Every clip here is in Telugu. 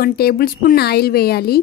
1 టేబుల్ స్పూన్ ఆయిల్ వేయాలి.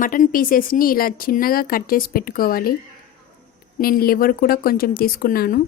మటన్ పీసెస్ని ఇలా చిన్నగా కట్ చేసి పెట్టుకోవాలి. నేను లివర్ కూడా కొంచెం తీసుకున్నాను.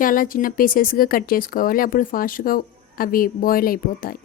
చాలా చిన్న పీసెస్గా కట్ చేసుకోవాలి, అప్పుడు ఫాస్ట్గా అవి బాయిల్ అయిపోతాయి.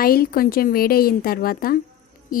ఆయిల్ కొంచెం వేడి అయిన తర్వాత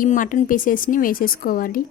ఈ మటన్ పీసెస్ని వేసేసుకోవాలి.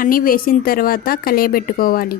అన్నీ వేసిన తర్వాత కలయబెట్టుకోవాలి.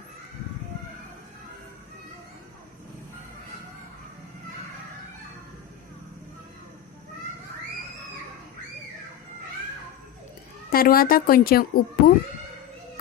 తర్వాత కొంచెం ఉప్పు,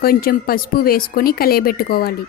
కొంచెం పసుపు వేసుకొని కలయబెట్టుకోవాలి.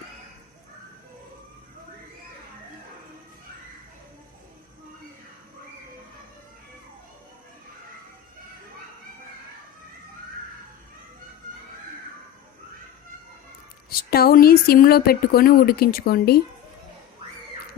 స్టవ్ని సిమ్లో పెట్టుకొని ఉడికించుకోండి,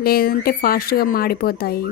లేదంటే ఫాస్ట్గా మాడిపోతాయి.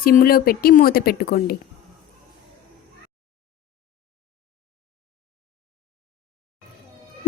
సిమ్లో పెట్టి మూత పెట్టుకోండి.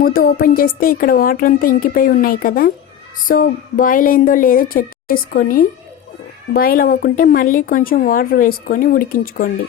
మూత ఓపెన్ చేస్తే ఇక్కడ వాటర్ అంతా ఇంకిపోయి ఉన్నాయి కదా, సో బాయిల్ అయిందో లేదో చెక్ చేసుకొని, బాయిల్ అవ్వకుంటే మళ్ళీ కొంచెం వాటర్ వేసుకొని ఉడికించుకోండి.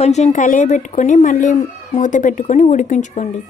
కొంచెం కలయబెట్టుకొని మళ్ళీ మూత పెట్టుకొని ఉడికించుకోండి.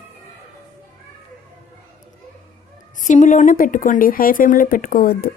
సిమ్లోనే పెట్టుకోండి, హై ఫ్లేమ్లో పెట్టుకోవద్దు.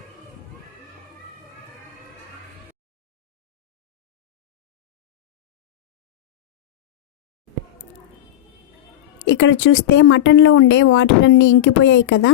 ఇక్కడ చూస్తే మటన్లో ఉండే వాటర్ అన్నీ ఇంకిపోయాయి కదా.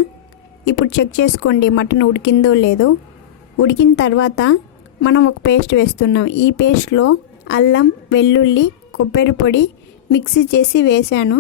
ఇప్పుడు చెక్ చేసుకోండి మటన్ ఉడికిందో లేదో. ఉడికిన తర్వాత మనం ఒక పేస్ట్ వేస్తున్నాం. ఈ పేస్ట్లో అల్లం, వెల్లుల్లి, కొబ్బరి పొడి మిక్సీ చేసి వేసాను.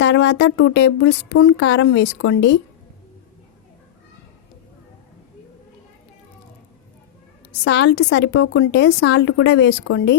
తర్వాత 2 టేబుల్ స్పూన్ కారం వేసుకోండి. సాల్ట్ సరిపోకుంటే సాల్ట్ కూడా వేసుకోండి.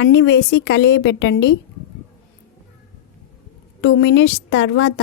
అన్నీ వేసి కలియబెట్టండి. 2 మినిట్స్ తర్వాత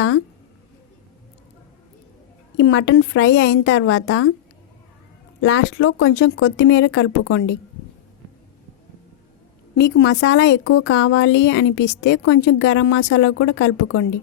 ఈ మటన్ ఫ్రై అయిన తర్వాత లాస్ట్లో కొంచెం కొత్తిమీర కలుపుకోండి. మీకు మసాలా ఎక్కువ కావాలి అనిపిస్తే కొంచెం గరం మసాలా కూడా కలుపుకోండి.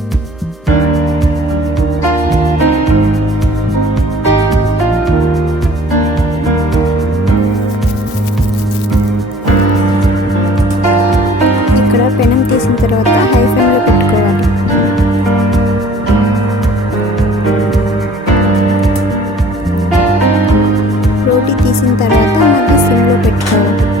తీసిన తర్వాత మళ్ళీ సిమ్లో పెట్టుకోవాలి.